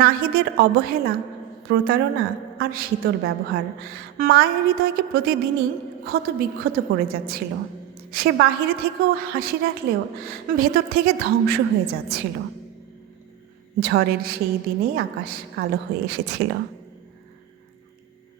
নাহিদের অবহেলা, প্রতারণা আর শীতল ব্যবহার মায়ের হৃদয়কে প্রতিদিনই ক্ষত বিক্ষত করে যাচ্ছিল। সে বাহিরে থেকেও হাসি রাখলেও ভেতর থেকে ধ্বংস হয়ে যাচ্ছিল। ঝড়ের সেই দিনে আকাশ কালো হয়ে এসেছিল।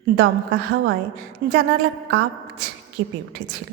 দমকা হাওয়ায় জানালার কাঁচ কেঁপে উঠেছিল।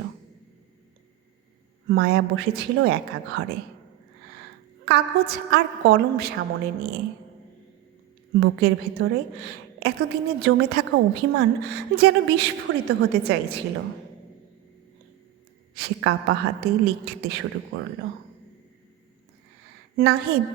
মায়া বসেছিল একা ঘরে, কাগজ আর কলম সামনে নিয়ে। বুকের ভেতরে এতদিনে জমে থাকা অভিমান যেন বিস্ফোরিত হতে চাইছিল। সে কাপা হাতে লিখতে শুরু করল। নাহিদ,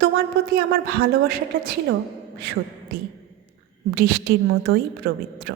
তোমার প্রতি আমার ভালোবাসাটা ছিল সত্যি, বৃষ্টির মতোই পবিত্র।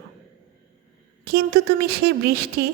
কিন্তু তুমি সেই বৃষ্টি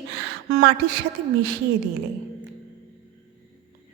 মাটির সাথে মিশিয়ে দিলে।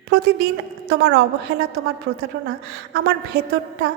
প্রতিদিন তোমার অবহেলা, তোমার প্রতারণা আমার ভেতরটা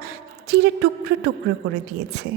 চিরে টুকরো টুকরো করে দিয়েছে।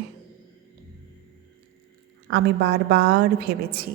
আমি বারবার ভেবেছি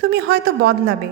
তুমি হয়তো বদলাবে,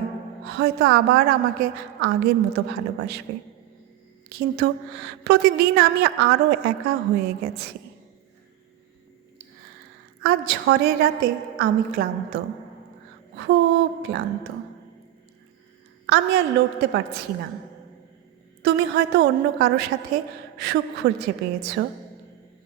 হয়তো আবার আমাকে আগের মতো ভালোবাসবে, কিন্তু প্রতিদিন আমি আরও একা হয়ে গেছি। আজ ঝড়ের রাতে আমি ক্লান্ত, খুব ক্লান্ত। আমি আর লড়তে পারছি না। তুমি হয়তো অন্য কারো সাথে সুখ খুঁজে পেয়েছ,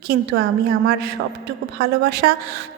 কিন্তু আমি আমার সবটুকু ভালোবাসা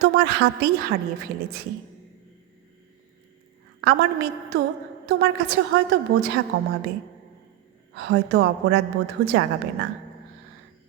তোমার হাতেই হারিয়ে ফেলেছি। আমার মৃত্যু তোমার কাছে হয়তো বোঝা কমাবে, হয়তো অপরাধ বোধও জাগাবে না,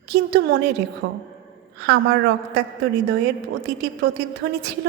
কিন্তু মনে রেখো, আমার রক্তাক্ত হৃদয়ের প্রতিটি প্রতিধ্বনি ছিল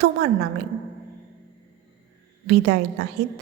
তোমার নামে। বিদায় নাহিদ,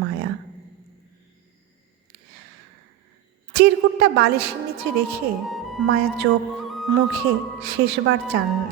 মায়া। চিরকুটটা বালিশের নিচে রেখে মায়া চোখ মুখে শেষবার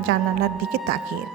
জানালার দিকে তাকিয়ে।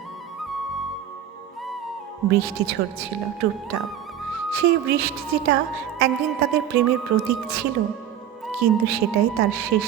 বৃষ্টি ঝরছিল টুপটাপ, সেই বৃষ্টি যেটা একদিন তাদের প্রেমের প্রতীক ছিল, কিন্তু সেটাই তার শেষ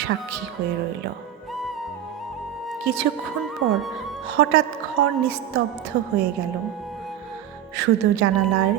সাক্ষী হয়ে রইল। কিছুক্ষণ পর হঠাৎ ঘর নিস্তব্ধ হয়ে গেল। শুধু জানালার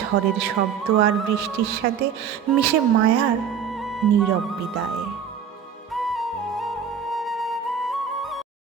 ঝড়ের শব্দ আর বৃষ্টির সাথে মিশে মায়ার নীরব বিদায়।